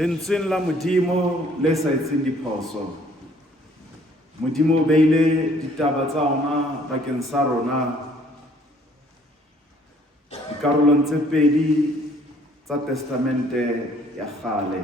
Lentsweng la Modimo le sa etseng diphoso. Modimo o beile ditaba tsa ona bakeng sa rona dikarolong tse pedi tsa testamente ya kgale.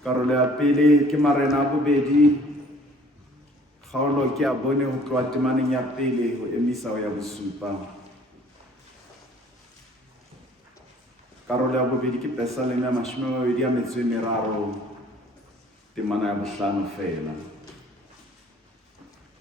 Karolo ya pele ke Marena a bobedi, kgaolo ke a bone ho tloha temaneng ya pele ho emisa ho ya bosupa. Karolo ya bobedi ke Pesaleme ya 23, temana ya bohlano fela.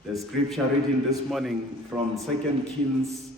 The scripture reading this morning from 2 Kings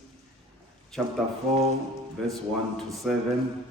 chapter 4 verse 1 to 7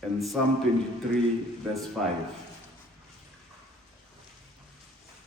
and Psalm 23 verse 5.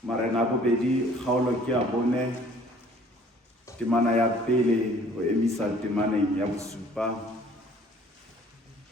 Marena a bobedi, kgaolo ke a bone, temana ya pele ho emisa temaneng ya bosupa.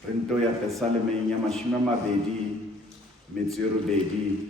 Rento ya Pesalemeng ya 28,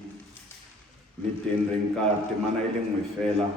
le teng re nka temana e le nngwe fela,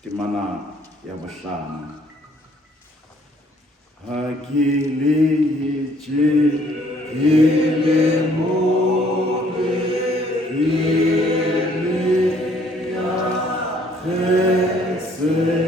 temana ya bohlano. Ha ke lehetše ke le mo ke le ya kgesega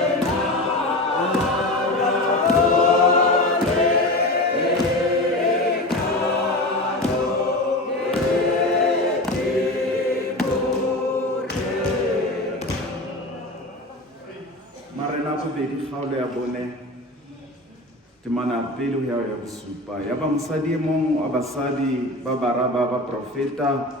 temana pele ho ya bosupa. Ya ba mosadi e mong wa basadi ba baraba ba profeta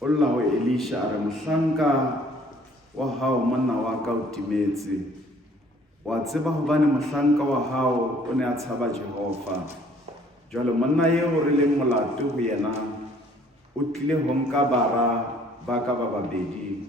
o lla ho Elisha a re, mohlanka wa hao monna wa ka o timetse. Wa tseba hobane mohlanka wa hao o ne a tshaba Jehova. Jwale monna eo re leng molato ho yena o tlile ho nka bara ba ka ba babedi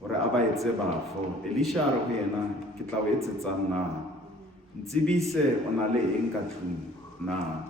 hore a ba etse bafo. Elisha a re ho yena, ke tla o etsetsang na? Ntsibise o na le eng ka tlung na?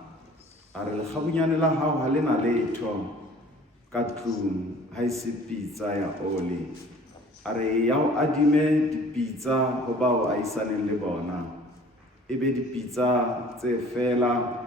A re, lekgabunyane la hao ha le na letho ka tlung ha e se pitsa ya oli. A re, ya o adime dipitsa ho bao a isaneng le bona, ebe dipitsa tse fela.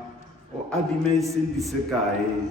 O adime e seng di se kae,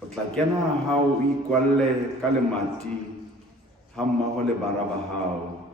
o tla kena hao o ikwalle ka lemati ha mmoho le bara ba hao.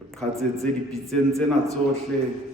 O qhatsetse dipitseng tsena tsohle,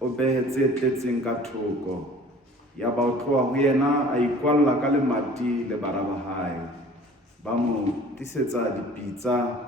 o behe tse tletseng ka thoko. Ya ba o tloha ho yena a ikwalla ka lemati le bara ba hae. Ba mo tisetsa dipitsa,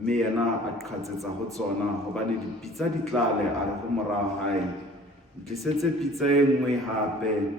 mme yena a qhatsetsa ho tsona hobane dipitsa di tlale. A re ho morao hae, tlisetse pitsa e nngwe hape,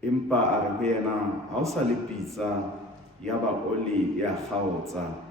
empa a re ho yena, ha o sa le pitsa. Ya ba oli ya kgaotsa.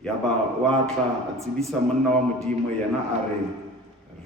Ya ba wa tla a tsebisa monna wa Modimo, yena a re,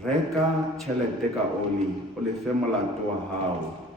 reka tjhelete ka oli o lefe molato wa hao,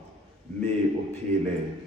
mme o phele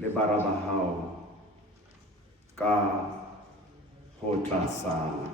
le bara ba hao ka ho tla sala.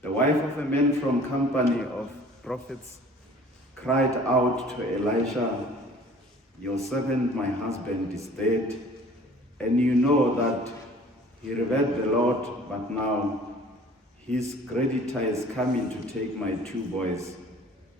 The wife of a man from company of prophets cried out to Elisha, your servant, my husband, is dead, and you know that he revered the Lord, but now his creditor is coming to take my 2 boys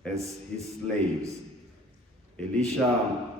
as his slaves. Elisha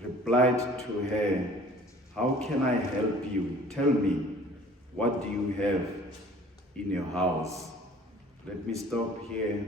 replied to her, how can I help you? Tell me, what do you have in your house? Let me stop here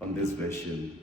on this version.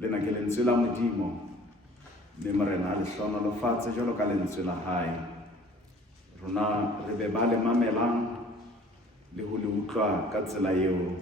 Lena ke lentswe la Modimo, le Marena le hlono lo fatshe jwalo ka lentswe la hae. Rona re be ba le mamelang le ho le utlwa ka tsela eo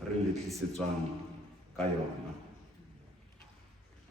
re le tlisetswang ka yona.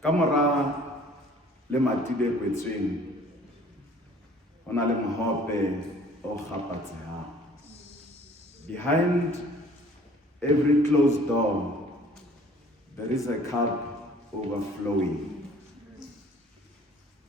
Ka mora le matile kwetsweng ho na le mohope o kgapatsehang. Behind every closed door, there is a cup overflowing.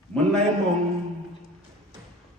Monna e mong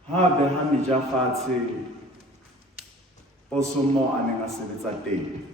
ha beha meja fatshe poso mo a neng a sebetsa teng.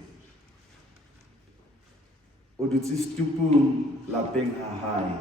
O dutse setupong lapeng ha hae.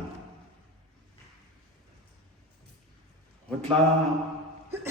Ho tla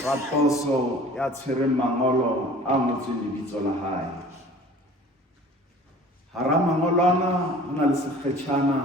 raposo ya tshwereng mangolo a ngotsweng lebitso la hae. Hara mangolwana ho na le sekgetjhana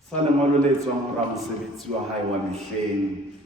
sa lengolo le tswang ho ramosebetsi wa hae wa mehleng,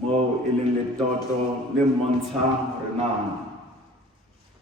mo e leng letoto le mmontshang hore na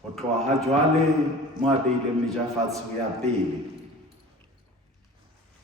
ho tloha ha jwale mo a beileng meja fatshe ho ya pele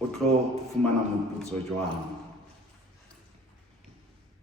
o tlo fumana moputso jwang.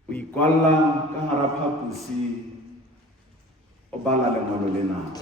O ikwalla ka hara phapusi o bala lengolo lena.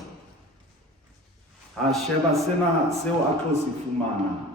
Ha sheba sena seo a tlo se fumana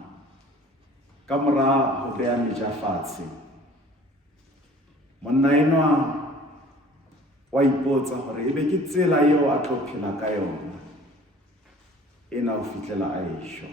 ka mora ho beha meja fatshe. Monna enwa wa ipotsa hore ebe ke tsela eo a tlo phela ka yona ena ho fihlela a eshwa.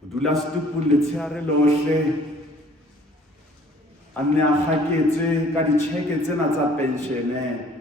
Ho dula setupong letshehare lohle a nne a kgaketswe ka ditjheke tsena tsa penshene,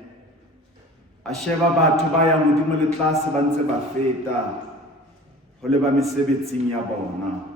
a sheba batho ba yang hodimo le tlase ba ntse ba feta ho leba mesebetsing ya bona.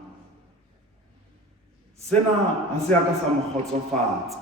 Sena ha se ka sa mo kgotsofatsa.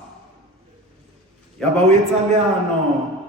Ya ba o etsa leano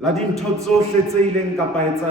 la dintho tsohle tse ileng kapa etsa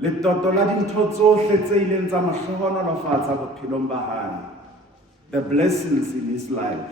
letoto la dintho tsohle tse ileng tsa mohlohonolofatsa bophelong ba hae, the blessings in his life.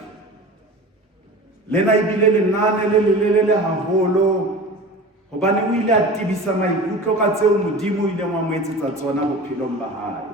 Lena ibile lenane le lelelele haholo hobane o ile a tibisa maikutlo ka tseo Modimo o ile wa mo etsetsa tsona bophelong ba hae.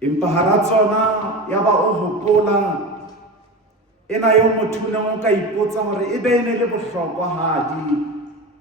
Empa hara tsona ya ba o hopola ena yo motho ne o ka ipotsa hore ebe ene le bohlokwa hadi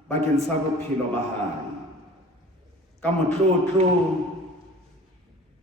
bakeng sa bophelo ba hae. Ka motlotlo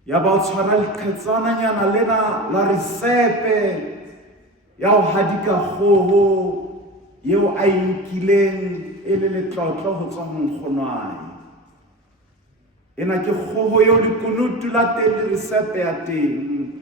ya ba o tshwara leqhetsana nyana lena la risepe ya ho hadika kgoho yeo a inkileng e le letlotlo ho tswa ho nkgonwae. Ena ke kgoho yeo lekunutu la teng le risepe ya teng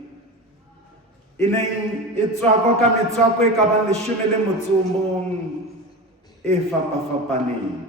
e neng e tswakwa ka metswako e ka bang 10 e fapafapaneng.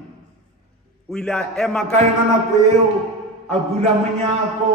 O ile a ema ka yona nako eo a bula monyako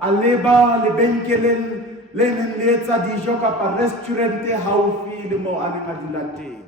a leba lebenkeleng le neng le etsa dijo kapa restaurant e haufi le moo a neng a dula teng.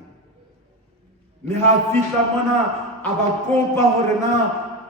Mme ha a fihla mona a ba kopa hore na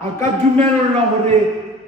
a ka dumellwa hore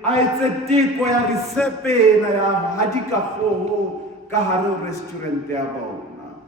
a etse teko ya risepe ena ya hadika kgoho ka hare ho restaurant ya bona.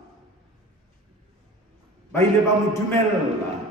Ba ile ba mo dumella.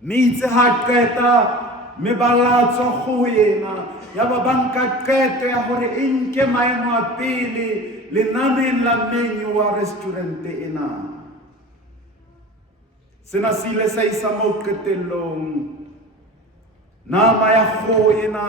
Mme itse ha qeta mme ba latswa kgoho ena ya ba banka qeto ya hore e nke maemo a pele lenaneng la menu wa restaurant ena. Sena se ile sa isa mo qetellong. Nama ya kgoho ena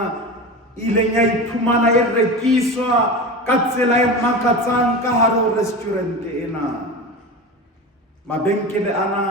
ileng ya iphumana e rekiswa ka tsela e makatsang ka hare ho restaurant ena. Mabenkele ana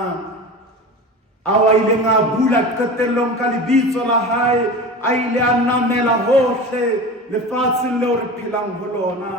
a wa ileng a bula qetellong ka lebitso la hae, a ile a namela hohle lefatsheng leo re phelang ho lona.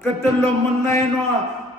Qetellong monna enwa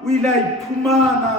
o ile a iphumana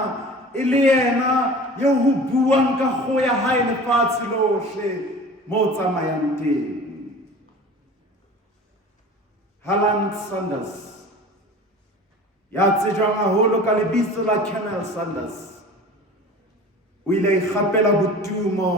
e le yena yo ho buang ka kgoho ya hae lefatshe lohle mo tsamayang teng. Harland Sanders ya tsejwang haholo ka lebitso la Colonel Sanders. O ile ikgapela botumo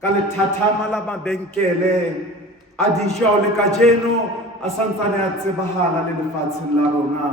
ka lethathama la mabenkele a dijo le kajeno a santsane a tsebahala le lefatsheng la rona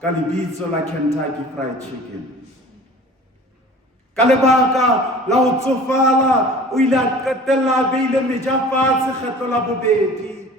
ka lebitso la Kentucky Fried Chicken. Ka lebaka la ho tsofala o ile a qetella a beile meja fatshe kgetlo la bobedi,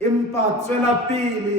empa tswela pele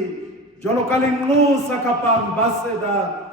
jwalo ka lenqosa kapa ambassador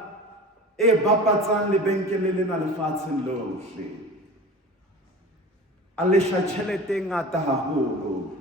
e bapatsang lebenkele lena lefatsheng lohle. A lesha tjhelete e ngata haholo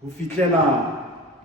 ho fihlela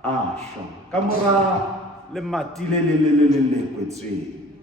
a shwa ka mora le matile le kwetsweng.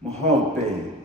Mohope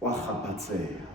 wa kgapatseha.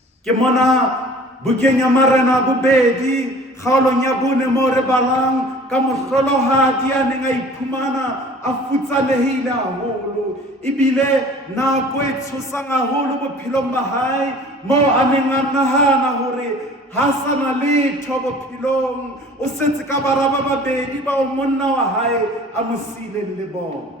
Ke mona bukeng ya Marena bobedi kgaolong ya bone mo re balang ka mohlolohadi a neng a iphumana a futsanehile haholo, ebile nako e tshosang haholo bophelong ba hae, mo a neng a nahana hore ha sana letho bophelong, o setse ka bara ba babedi bao monna wa hae a mo siileng le bona.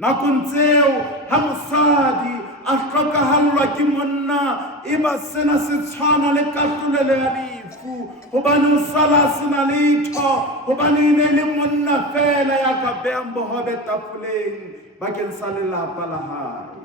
Nakong tseo ha mosadi a hlokahallwa ke monna, eba sena se tshwana le katlolelo ya lefu, hobane o sala sena letho, hobane e ne le monna fela ya ka behang bohobe tafoleng bakeng sa lelapa la hae.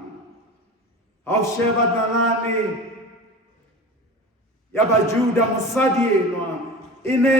Ha o sheba nalane ya Bajuda, mosadi enwa e ne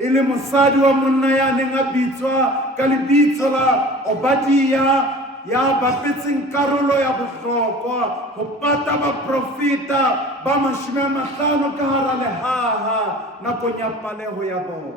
e le mosadi wa monna ya neng a bitswa ka lebitso la Obadia, ya bapetseng karolo ya bohlokwa ho pata baprofeta ba 50 ka hara lehaha nakong ya paleho ya bona.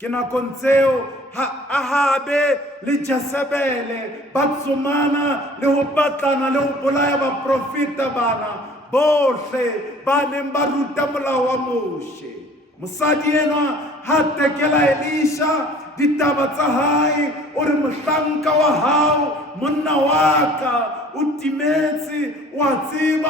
Ke nakong tseo ha Ahabe le Jezebele ba tsomana le ho batlana le ho bolaya baprofeta bana bohle ba neng ba ruta molao wa Moshe. Mosadi enwa ha tekela Elisha ditaba tsa hae, o re mohlanka wa hao monna wa ka o timetse, wa tseba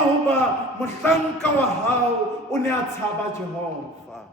hoba mohlanka wa hao o ne a tshaba Jehova.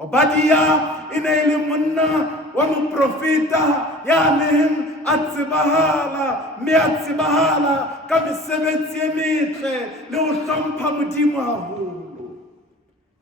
Obadia e ne e le monna wa moprofeta ya neng a tsebahala, mme a tsebahala ka mesebetsi e metle le ho hlompha Modimo haholo.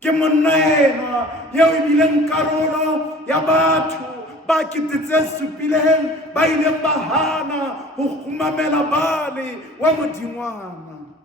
Ke monna enwa yeo e bileng karolo ya batho ba 7,000 ba ileng ba hana ho kgumamela bale wa modingwana.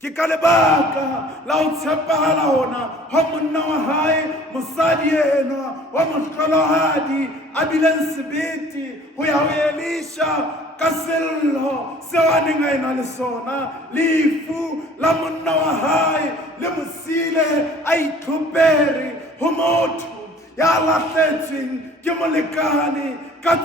Ke ka lebaka la ho tshepahala hona ha monna wa hae mosadi enwa wa mohlolohadi a bileng sebete ho ya ho Elisha ka sello seo a neng a ena le sona, lefu la monna wa hae le mosile a itlhopere ho motho ya lahletsweng ke molekane ka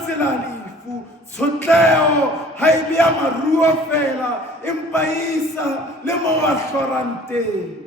tsela lefu. Tshotleho ha e be ya maruo fela, empa isa le mo wa hlorang teng.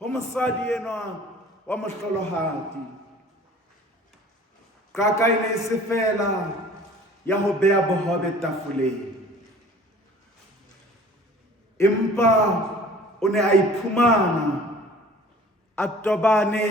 Ho mosadi enwa wa mohlolohadi, qaka e ne se fela ya ho beha bohobe tafoleng, empa o ne a iphumana a tobane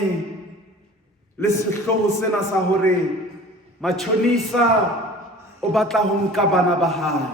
le sehloho sena sa hore matjhonisa o batla ho nka bana ba hae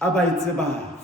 a ba etse bafa,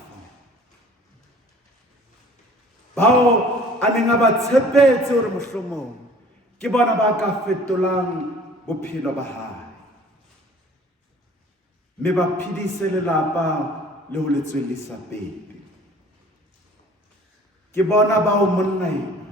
bao a neng a ba tshepetse hore mohlomong ke bona ba ka fetolang bophelo ba hae, mme ba phedise lelapa le ho le tswellisa pele. Ke bona bao monna ena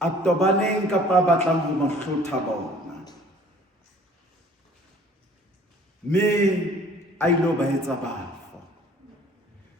a tobaneng kapa batlang ho mo hlotha bona, mme a ilo ba etsa bafa.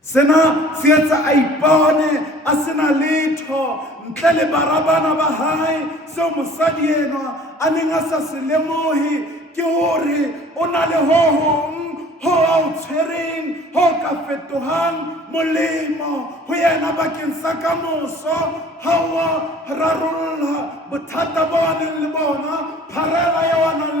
Sena se etsa a ipone a sena letho ntle le barabana ba hae. Seo mosadi enwa a neng a sa se lemohe ke hore o na le ho hong ho a o tshwereng ho ka fetohang molemo ho yena bakeng sa kamoso, ha wa rarolla bothata bo a neng le bona, pharela eo a nang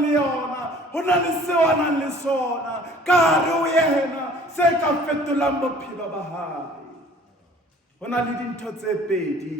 le yona. Ho na le seo a nang le sona ka hare ho yena se ka fetolang bophelo ba hae. Ho na le dintho tse pedi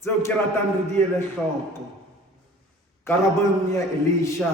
tseo ke ratang re di ele hloko karabong ya Elisha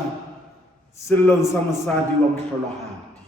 sellong sa mosadi wa mohlolohadi.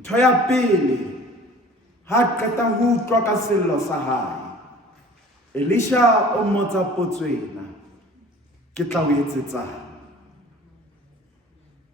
Ntho ya pele ha qeta ho utlwa ka sello sa hae, Elisha o mmotsa potso ena, ke tla o etsetsang?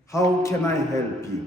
How can I help you?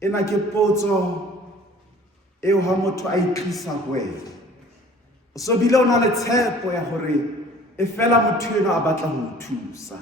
Ena ke potso eo ha motho a itlisa ho wena. So bile o na le tshepo ya hore e fela motho ena a batla ho o thusa.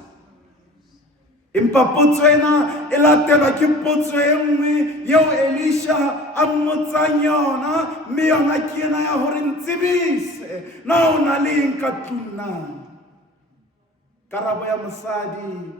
Empa potso ena e latelwa ke potso e nngwe eo Elisha a mmotsang yona, mme yona ke ena ya hore ntsebise na o na le eng ka tlung na. Karabo ya mosadi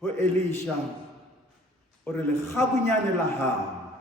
ho Elisha o re lekgabunyane la hao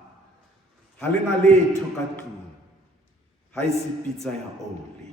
ha le na letho ka tlung, ha e se pitsa ya ole.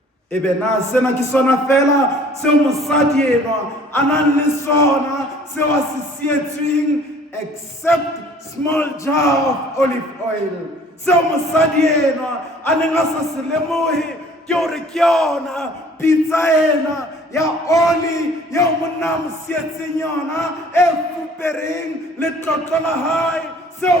Ebe na sena ke sona fela seo mosadi enwa a nang le sona seo a se sietsweng, except small jar of olive oil. Seo mosadi enwa a neng a sa se lemohe ke hore ke yona pitsa ena ya oli yeo monna mo sietseng yona e fupereng letlotlo la hae. Seo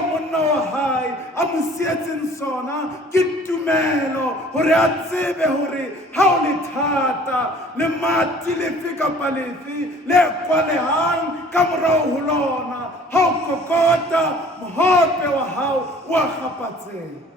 monna wa hae a mo sietseng sona ke tumelo hore a tsebe hore ha o le thata le mati lefe kapa lefe le kwalehang ka morao ho lona, ha o kokota mohope wa hao wa kgapatseha.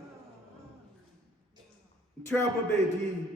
Ntho ya bobedi,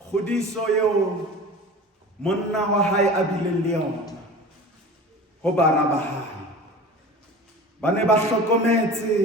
kgodiso eo monna wa hae a bileng le yona ho bara ba hae, ba ne ba hlokometse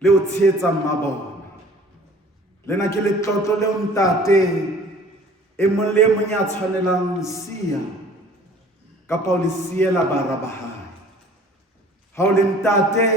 le ho tshehetsa mmabona. Lena ke letlotlo leo ntate e mong le mong ya tshwanelang ho siya kapa o le siela bara ba hae. Ha o le ntate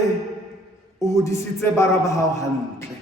o hodisitse bara ba hao hantle,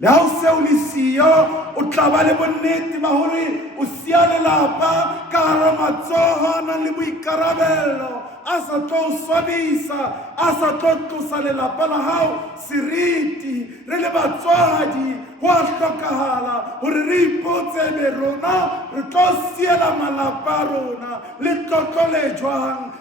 le ha o se o le siyo o tla ba le bonnete ba hore o siya lelapa ka hara matsoho a nang le boikarabello, a sa tlo o swabisa, a sa tlo tlosa lelapa la hao seriti. Re le batswadi ho a hlokahala hore re ipotse ebe rona re tlo siela malapa a rona letlotlo le jwang,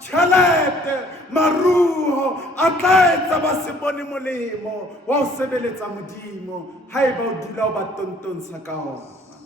tjhelete, maruo a tla etsa ba se bone molemo wa ho sebeletsa Modimo haeba o dula o ba tontontsha ka ona.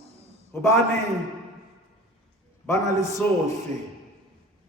Hobane ba na le sohle,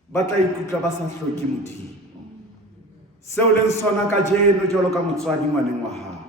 ba tla ikutlwa ba sa hloke Modimo. Seo leng sona ka jeno jwalo ka motswadi ngwaneng wa hao,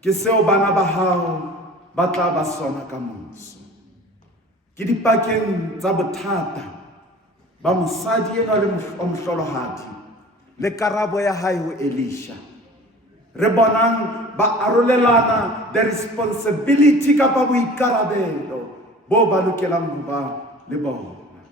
ke seo bana ba hao ba tla ba sona ka moso. Ke dipakeng tsa bothata ba mosadi enwa le mohlolohadi le karabo ya hae ho Elisha, re bonang ba arolelana the responsibility kapa boikarabelo bo ba lokelang ho ba le bona.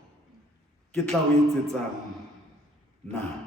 Ke tla o etsetsang na?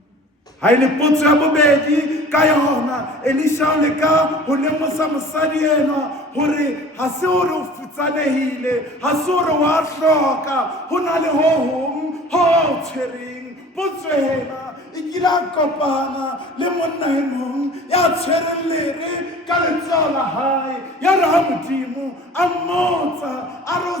Ha ile potso ya bobedi ka yona, Elisha o leka ho lemosa mosadi enwa hore ha se hore o futsanehile, ha se hore wa hloka, ho na le ho hong ho tshwereng. Potso ena e kile a kopana le monna e mong ya tshwereng lere ka letsoho la hae, ya re ha Modimo a mmotsa a re o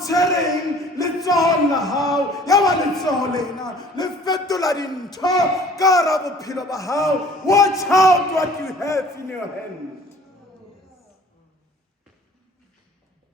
tshwereng letsohong la hao, ya ba letsoho lena le fetola dintho ka hara bophelo ba hao. Watch out what you have in your hand.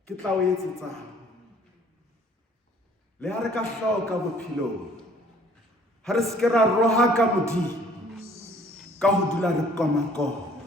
Ke tla o etsetsang? Le ha re ka hloka bophelong, ha re se ra roha ka Modimo ka ho dula re komakoma,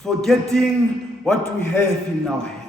forgetting what we have in our hand.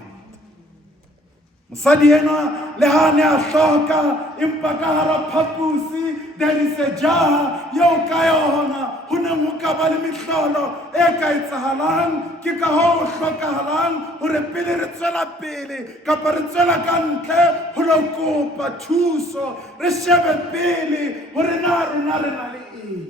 Mosadi ena le ha ne a hloka, empa ka hara phapusi there is a jar yeo ka yona ho ne ho ka ba le mehlolo e ka etsahalang. Ke ka hoo ho hlokahalang hore pele re tswela pele kapa re tswela ka ntle ho lo kopa thuso, re shebe pele hore na rona re na le eng.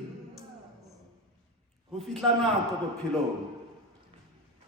Ho fihla nako bophelong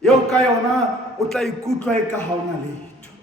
eo ka yona o tla ikutlwa e ka ha o na letho.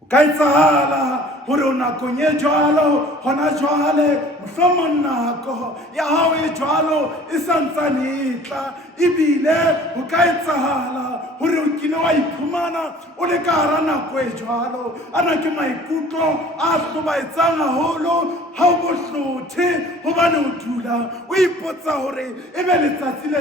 O ka etsahala hore o nakong e jwalo hona jwale mohlomong nako ya hao e jwalo e santsane e tla ebile ho ka etsahala hore o kile wa iphumana o le ka hara nako e jwalo ana ke maikutlo a hlobaetsang haholo ha o bohlothe hobane o dula o ipotsa hore e be letsatsi le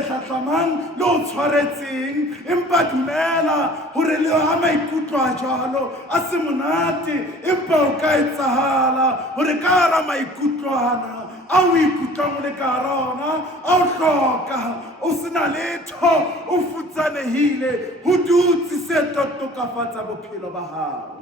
hlahlamang le o tshwaretseng empa dumela hore le ha maikutlo a jwalo a se monate empa o ka etsahala hore ka hara maikutlwana a o ikutlwang o le ka hara ona a o hloka o sena letho o futsanehile ho dutse se tlo tokafatsa bophelo ba hao.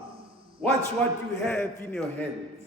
Watch what you have in your hands.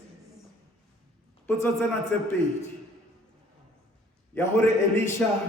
Potso tsena tse pedi ya hore Elisha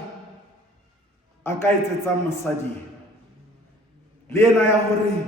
a ka etsetsa mosadi le ena ya hore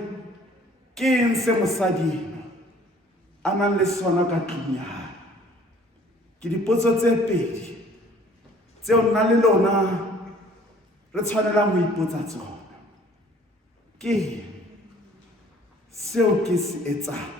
ke eng se mosadi a nang le sona ka tlung ya hae. Ke dipotso tse pedi tseo nna le lona re tshwanelang ho ipotsa tsona. Ke seo ke se etsang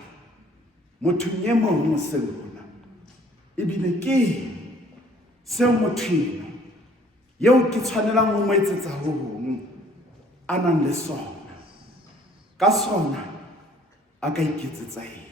mothong e mong mo se lona ebile ke seo motho yeo ke tshwanelang ho mo etsetsa ho hong a nang le sona ka sona a ka iketsetsa eng.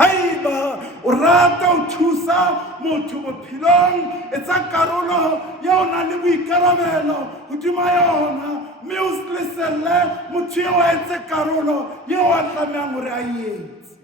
Haeba o rata ho thusa motho bophelong etsa karolo ya o nang le boikarabelo hodima yona mme o leselle motho eo a etse karolo yeo a tlamehang hore a etse.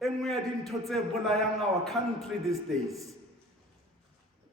E nngwe ya dintho tse bolayang our country these days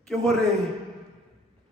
ke hore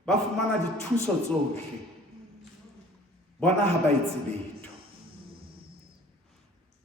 ba fumana dithuso tsohle bona ha ba etse letho,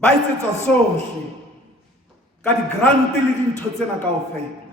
ba etsetsa sohle ka di-grant le dintho tsena kaofela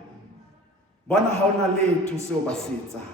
bona ha ona letho seo ba se etsang.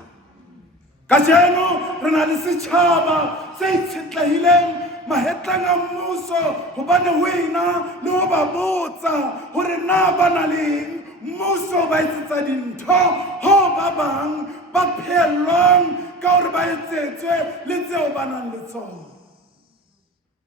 Kajeno re na le setjhaba se itshetlehileng mahetleng a mmuso hobane ho ena le ho ba botsa hore na ba na le mmuso ba etsetsa dintho ho ba bang ba phellwang ka hore ba etsetswe le tseo ba nang le tsona.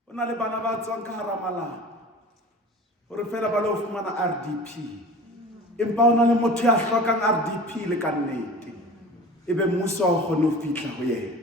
Ho na le bana ba tswang ka hara malapa hore fela ba lo fumana RDP empa hona le motho ya hlokang RDP le ka nnete ebe mmuso o kgone ho fihla ho yena.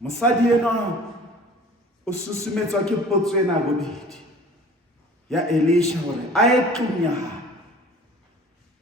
Mosadi ena o susumetswa ke potso ena bobedi ya Elisha hore a ye tlung ya hae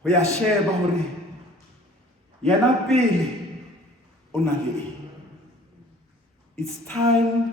ho ya sheba hore yena pele o na le eng. It's time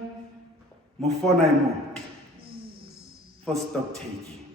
mofona e mo for stock taking.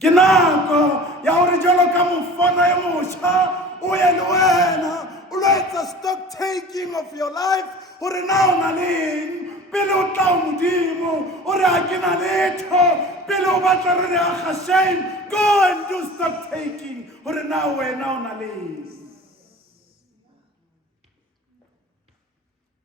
Ke nako ya hore jwalo ka mofona e motjha o ye le wena o lo etsa stock taking of your life hore na o na le eng pele o tla modimo o re ha ke na letho pele o batla re a khashame. Go and do stock taking hore na wena o na le eng.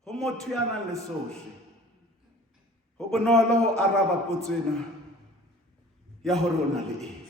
Ho motho ya nang le sohle ho bonolo ho araba potso ena ya hore o na le eng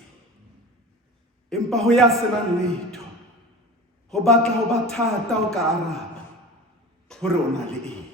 empa ho ya senang letho ho batla ho ba thata o ka araba hore o na le eng.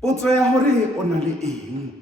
Potso ya hore o na le eng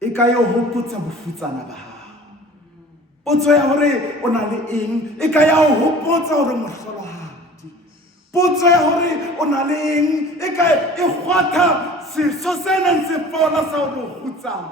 e ka yo hopotsa bofutsana ba hao. Potso ya hore o na le eng e ka ya ho hopotsa hore mohlolohadi. Potso ya hore o na le eng e ka e kgwatha seso se neng se fola sa hore o kgutsang.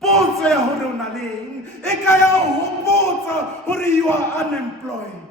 Potso ya hore o na le eng e ka ya ho hopotsa hore you are unemployed.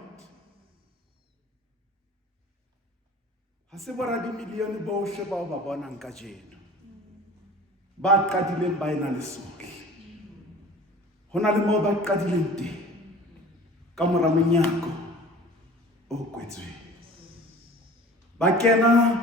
Ha se boradimilione bohle bao ba bonang kajeno ba qadileng ba ena le sohle. Ho na le moo ba qadileng teng ka mora monyako o kwetsweng. Ba kena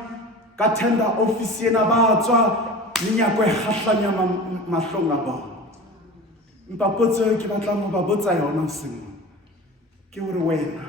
ka tender office ena ba tswa menyako e kgahlanya mahlong a bona. Empa potso eo ke batlang ho ba botsa yona hoseng ke hore wena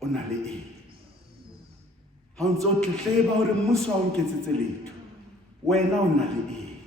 o na le eng. Ha o ntso tletleba hore mmuso ha o nketsetse letho wena o na le eng.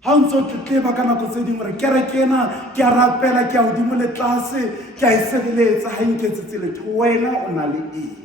Ha o ntso tletleba ka nako tse ding hore kereke ena ke a rapela ke a hodimo le tlase ke a e sebeletsa ha e nketsetse letho wena o na le eng.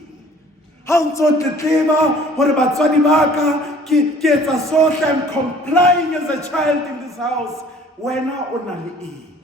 Ha o ntso tletleba hore batswadi ba ka ke etsa sohle, I'm complying as a child in this house. Wena o na le eng?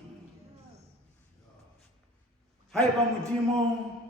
Haeba Modimo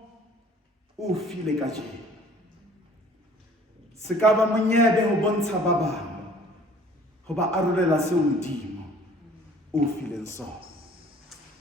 o file ka jeno, se ka ba monyebe ho bontsha ba bang, ho ba arolela seo Modimo o fileng sona.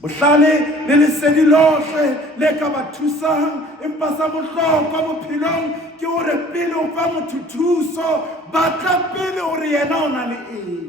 Bohlale le lesedi lohle le ka ba thusang, empa sa bohlokwa bophelong ke hore pele o fa motho thuso, batla pele hore yena o na le eng.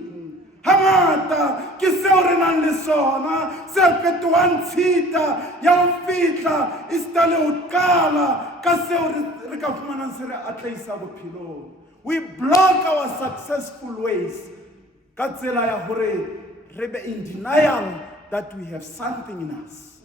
Hangata ke seo re nang le sona se fetohang tshita ya ho fihla e stale ho qala ka seo re ka fumanang se re atleisa bophelong. We block our successful ways ka tsela ya hore re be in denial that we have something in us.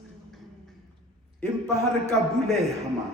Empa ha re ka buleha mahlo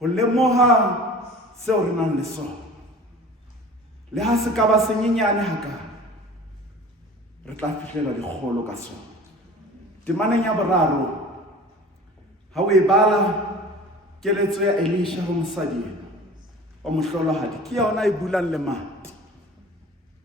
ho lemoha seo re nang le sona, le ha se ka ba senyenyane haka, re tla fihlela dikgolo ka sona. Temaneng ya boraro, ha o e bala keletso ya Elisha ho mosadi ena wa mohlolohadi, ke yona e bulang lemati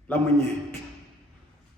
la monyetla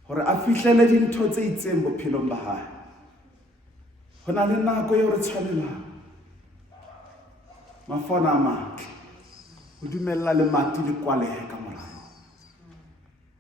hore a fihlele dintho tse itseng bophelong ba hae. Ho na le nako eo re tshwanelang mafona a matle ho dumella lemati le kwalehe ka morao,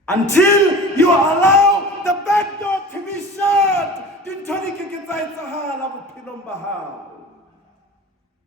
until you allow the back door to be shut. Dintho di ke tsa etsahala bophelong ba hao.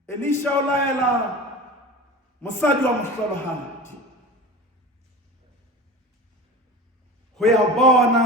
Elisha o laela mosadi wa mohlolohadi ho ya bona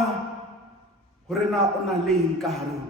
hore na o na leng ka hare.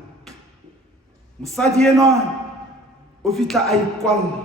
Mosadi ena o fitla a ikwalla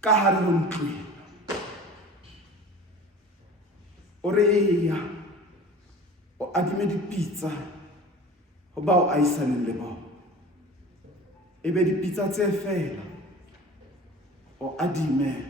ka hare ho ntlo. O re eya o adime dipitsa ho bao a isaneng le bao, ebe dipitsa tse fela o adime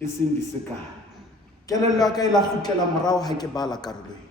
e seng di se kae. Kelello ya ka e la kgutlela morao ha ke bala karolo e,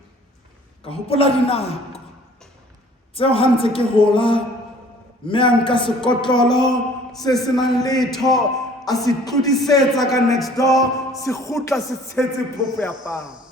ka hopola dinako tseo ha ntse ke hola, mme a nka sekotlolo se senang letho a se tlodisetsa ka next door, se kgutla se tshetse phofo ya papa.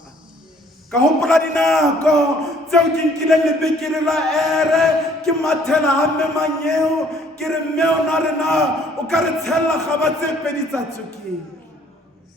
Ka hopola dinako tseo ke nkileng lebekere la ere ke mathela ha mme Manyeo, ke re mme o na rena o ka re tshella kgaba tse pedi tsa tswekere.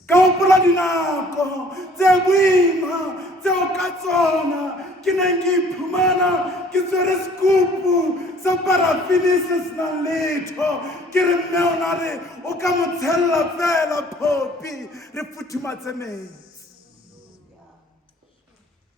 Ka hopola dinako tse boima tseo ka tsona ke neng ke iphumana ke tswere skupu sa parafini se senang letho, ke re mme o na re o ka mo tshella fela phopi re futhumatse metsi.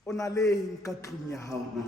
O na leng ka tlung ya hao na?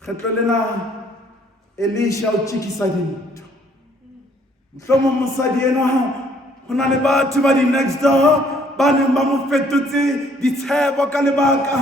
Kgetlo lena Elisha o tjekisa dintho. Mohlomong mosadi ena ho na le batho ba di next door ba neng ba mo fetotse ditshebo ka lebaka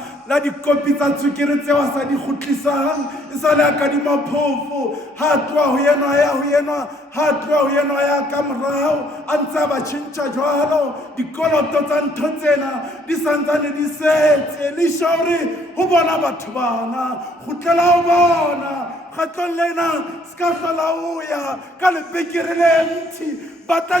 la dikopi tsa tswekere tseo a sa di kgutlisang, e sa le a kadima phofo. Ha tloha ho yena ya ho yena, ha tloha ho yena ya ka morao, a ntse a ba tjhentjha jwalo. Dikoloto tsa ntho tsena di santsane di setse. Elisha o re ho bona batho bana, kgutlela ho bona kgatlong lena ska hlola o ya ka lebekere le empty, batla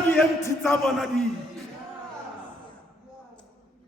di-empty tsa bona di.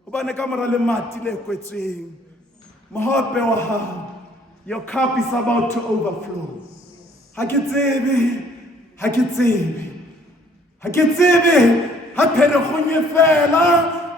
Hobane ka mora lemati le kwetsweng, mohope wa hao, your cup is about to overflow. Ha ke tsebe ha pherekgonye fela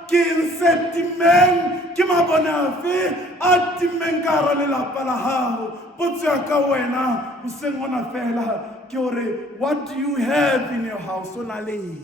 ke insetimeng ke mabone afe a timmeng ka hara lelapa la hao. Potso ya ka wena hoseng ona fela ke hore, what do you have in your house? O na le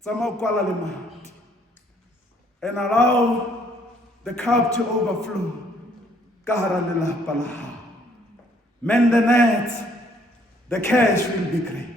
tsamaya kwala lemati and allow the cup to overflow ka hara lelapa la hao. Mend the net, the cash will be great.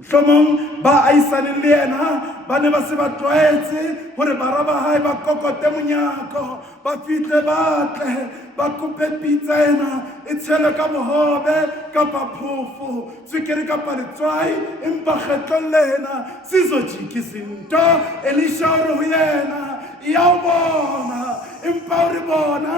Mohlomong ba aisaneng le yena ba ne ba se ba tlwaetse hore bara ba hae ba kokote monyako, ba fihle batle ba kope pitsa ena e tshele ka bohobe kapa phofo, tswekere kapa letswai, empa kgetlong lena sizojikisa into. Elisha o re ho yena ya o bona, empa o re bona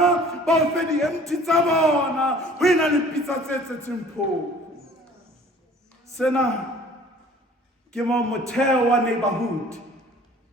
ba o fe di-empty tsa bona, ho ena le pitsa tse tsetseng phofo. sena ke mo motheo wa neighborhood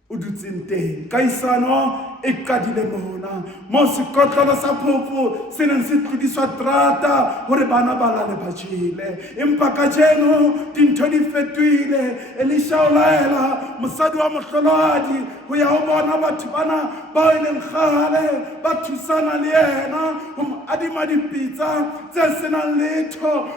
o dutseng teng kaisano e qadile mona mo sekotlolo sa phofo se neng se tlodiswa trata hore bana ba lale ba jele empa ka jeno dintho di fetohile Elisha o laela mosadi wa mohloladi ho ya ho bona batho bana ba ileng kgale ba thusana le yena ho mo adima dipitsa tse senang letho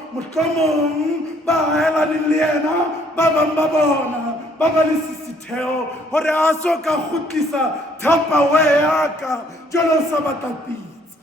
mohlomong ba haelane le yena ba bang ba bona ba ba le sisitheo hore a so ka kgutlisa Tupperware ya ka jwalo sa batla pitsa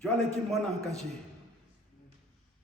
jwale ke mona ka je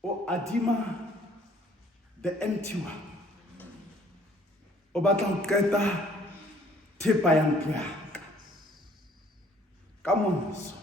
o adima the empty one o batla ho qeta thepa ya ntlo ya ka monso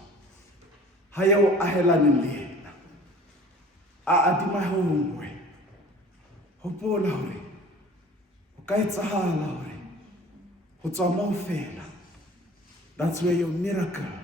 ha ya o ahelane le yena a adima ho ngwe hopola hore o ka etsahala hore ho tswa moo fela that's where your miracle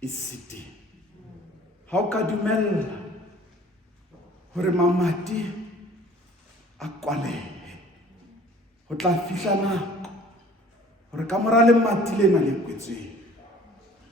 is sitting ha o ka dumella hore mamati a kwalehe ho tla fihla nako hore ka mora le mati lena le kwetsweng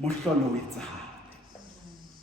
mohlolo o etsahale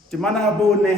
temana ya bone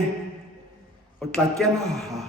o tla kena ha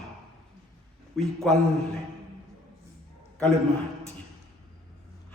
o ikwalle ka le mati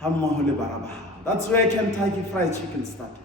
ha mmoho le baraba. That's where Kentucky Fried Chicken started.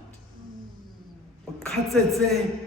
O khatsetse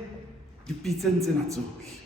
dipitseng tsena tsohle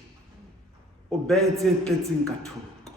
o betse tletseng ka thoko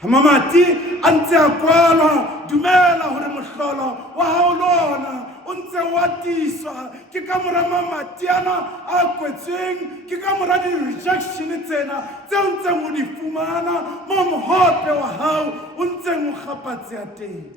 ha mamati a ntse a kwala dumela hore mohlolo wa hao lona o ntse wa tiswa ke ka mora mamati ana a kwetseng ke ka mora di-rejection tsena tse o ntseng o di fumana mo mohope wa hao o ntseng o kgapatseha teng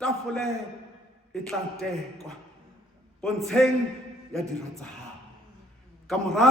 tafole e tla tekwa pontsheng ya dira tsa hao ka mora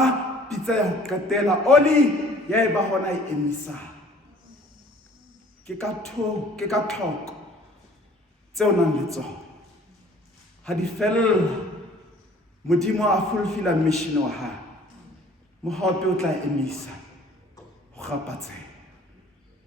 pitsa ya ho qetela oli ya eba hona e emisang ke ka tlhoko tseo nang le tsona ha di fella modimo a fulfilla mission wa hae mohope o tla emisa ho kgapatseha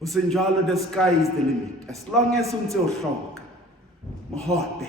o seng jwalo the sky is the limit as long as o ntse o hloka mohope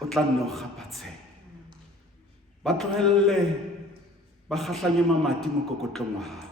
o tla nne o kgapatseha ba tlohelle ba kgahlanye mamati mokokotlong wa hao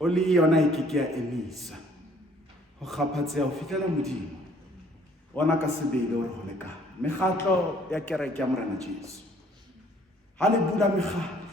o le yona e ke ya emisa ho kgapatseha ho fihlela modimo ona ka sebele hore ho lekana mekgatlo ya kereke ya Morena Jesu ha le bula mekgatlo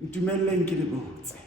ntumelleng ke le botse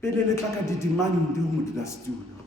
pele le tla ka didimandi ho modulasetulo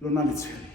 lona le tshwere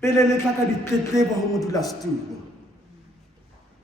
pele le tla ka ditletlebo ho modulasetulo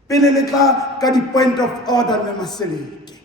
pele le tla ka di-point of order le maseleke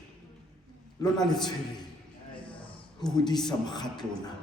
lona le tshwere ho hodisa mokgatlona.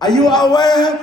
Are you aware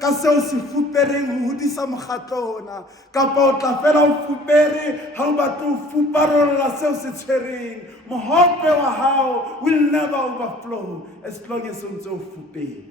ka seo se fupereng ho hodisa mokgatlona kapa o tla fela o fupere ha o batla o fuparolla seo se tshwereng mohope wa hao will never overflow as long as o ntse o fupere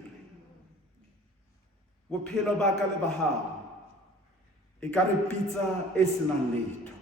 bophelo ba ka le ba hao e ka re pitsa e senang letho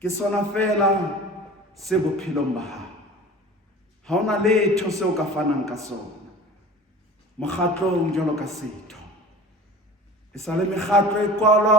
ke sona fela se bophelong ba hao ha ona letho seo ka fanang ka sona mokgatlong jwalo ka setho e sa le mekgatlo e kwalwa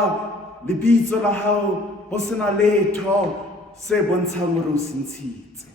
lebitso la hao ho sena letho se bontshang hore o sentshitse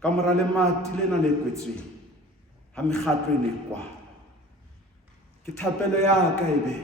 ka mora le mati lena le kwetsweng ha mekgatlo e ne kwalwa ke thapelo ya ka ebe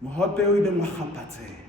mohope o ile makgapatseha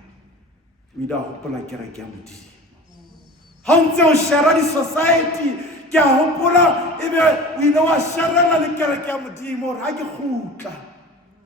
o ile a hopola kereke ya modimo ha o ntse o shera di-society ke a hopola ebe o ile wa sherela le kereke ya modimo hore ha ke kgutla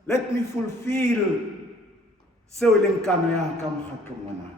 let me fulfill seo e leng kano ya ka mokgatlong ona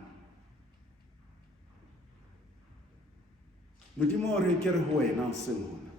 modimo hore ke re ho wena o seng hona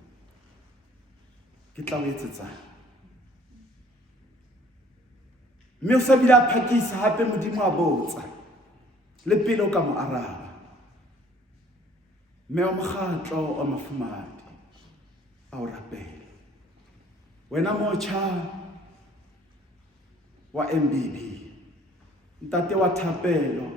ke tla o etsetsang mme o sa bile a phakisa hape modimo a botsa le pele o ka mo araba mme o mokgatlo o mafumadi a o rapele wena motjha wa MBB ntate wa thapelo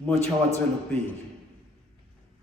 Mocha wa tswelopele.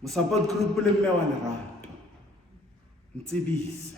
Mo support group le mme wa lerato. Ntsebise.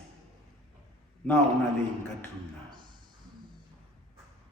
Na ona le eng ka tlung na.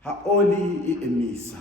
Ha oli e emisa.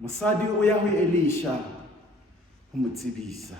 Mosadi o ya ho Elisha ho mo tsebisa.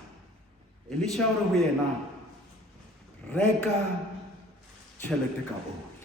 Elisha o re ho yena, reka tjhelete ka oli.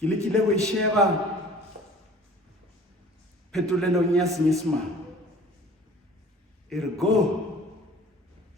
Ke lekile ho e sheba phetolelong ya Senyesemane. E re, go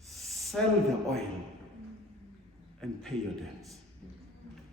sell the oil and pay your debts.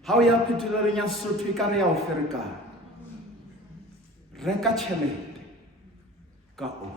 How ya phetolelong ya Sotho e ka re ya o ferekana. Reka tjhelete ka oli.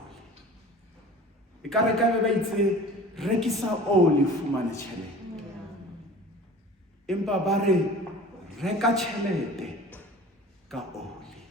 E ka re ka be ba itse rekisa oli fumane tjhelete. Empa ba re reka tjhelete ka oli.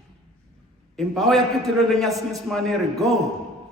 Empa ho ya phetolelong ya Senyesemane e re, go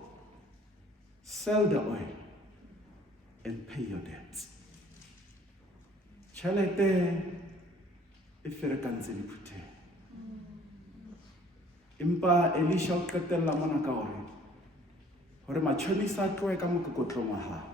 sell the oil and pay your debts. Tjhelete e ferekantse diphutheng. Empa Elisha o qetella mona ka hore matjhonisa a tlohe ka mokokotlong wa hao.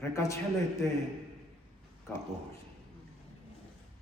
Reka tjhelete ka oli.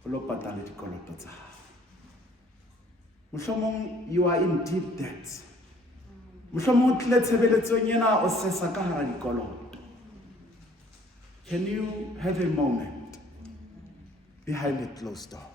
O lo patala dikoloto tsa hao. Mohlomong you are in deep debt. Mohlomong o tlile tshebeletsong ena o sesa ka hara dikoloto. Can you have a moment behind a closed door?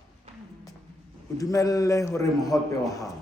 O dumelle hore mohope wa hao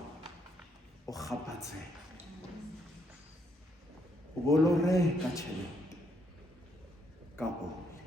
o kgapatsehe. O bolo reka tjhelete ka oli.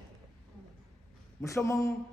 Mohlomong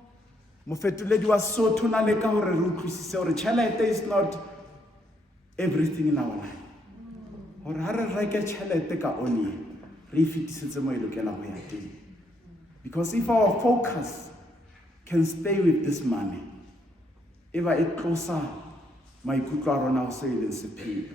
mofetoledi wa Sotho na le ka hore re utlwisise hore tjhelete is not everything in our life. Hore ha re reke tjhelete ka oli, re fetisetse mo e lokela ho ya teng. Because if our focus can stay with this money, eba e tlosa maikutlo a rona ho se le sepheo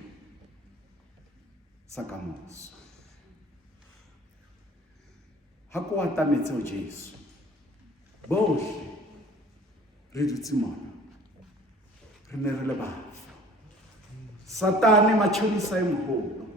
sa kamoso. Ha ko atametse ho Jesu, bohle re dutse mona, re ne re le bafa. Satane matjhonisa e moholo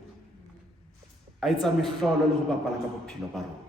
a etsa mehlolo le ho bapala ka bophelo ba rona.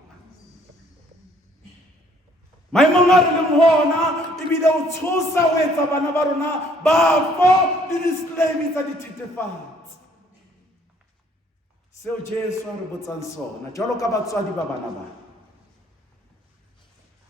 Maemong a re leng hona ebile o tshosa ho etsa bana ba rona bafo le di-slave tsa dithethefatsi. Seo Jesu a re botsang sona jwalo ka batswadi ba bana ba,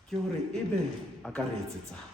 ke hore ebe a ka re etsetsang.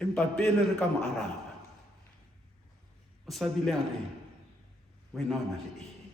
Empa pele re ka mo araba, o sa bile a re, wena o na le eng?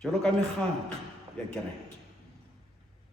Jwalo ka mekgatlo ya kereke,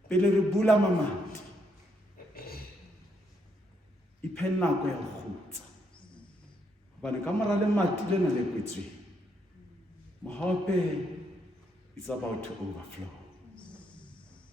pele re bula mamati, iphe nako ya ho kgutsa. Hobane ka mora le mati lena le kwetsweng, mohope is about to overflow.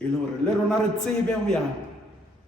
E le hore le rona re tsebe ho ya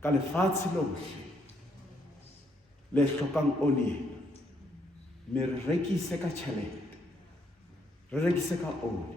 ka lefatshe lohle le hlokang oli ena, mme re rekise ka tjhelete, re rekise ka oli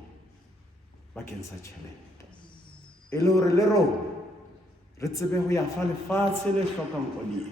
bakeng sa tjhelete. E le hore le rona re tsebe ho ya fa lefatshe le hlokang oli ena,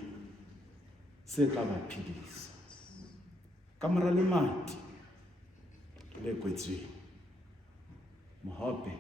se tla ba phedisa. Ka mora le mati le kwetsweng, mohope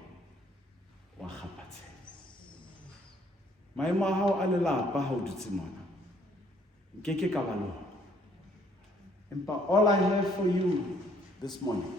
wa kgapatseha. Maemo a hao a lelapa ha o dutse mona, nkeke ka ba lona. Empa all I have for you this morning,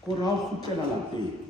ko ra o kgutlela lapeng.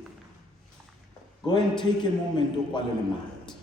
Go and take a moment o kwale le mati.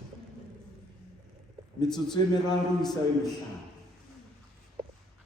Metsotso e meraro ho isa e mehlano.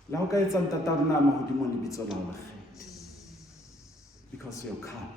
La ho ka etsa ntata rona mahodimo lebitso la hao la kgethe. Because your cup,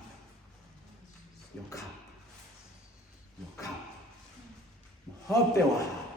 mohope wa hao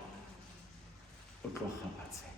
o tlo kgapatseha.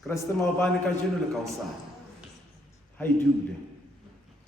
Kreste maobane ka jeno le ka hosane, ha e dule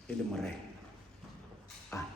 e le Morena. Amen.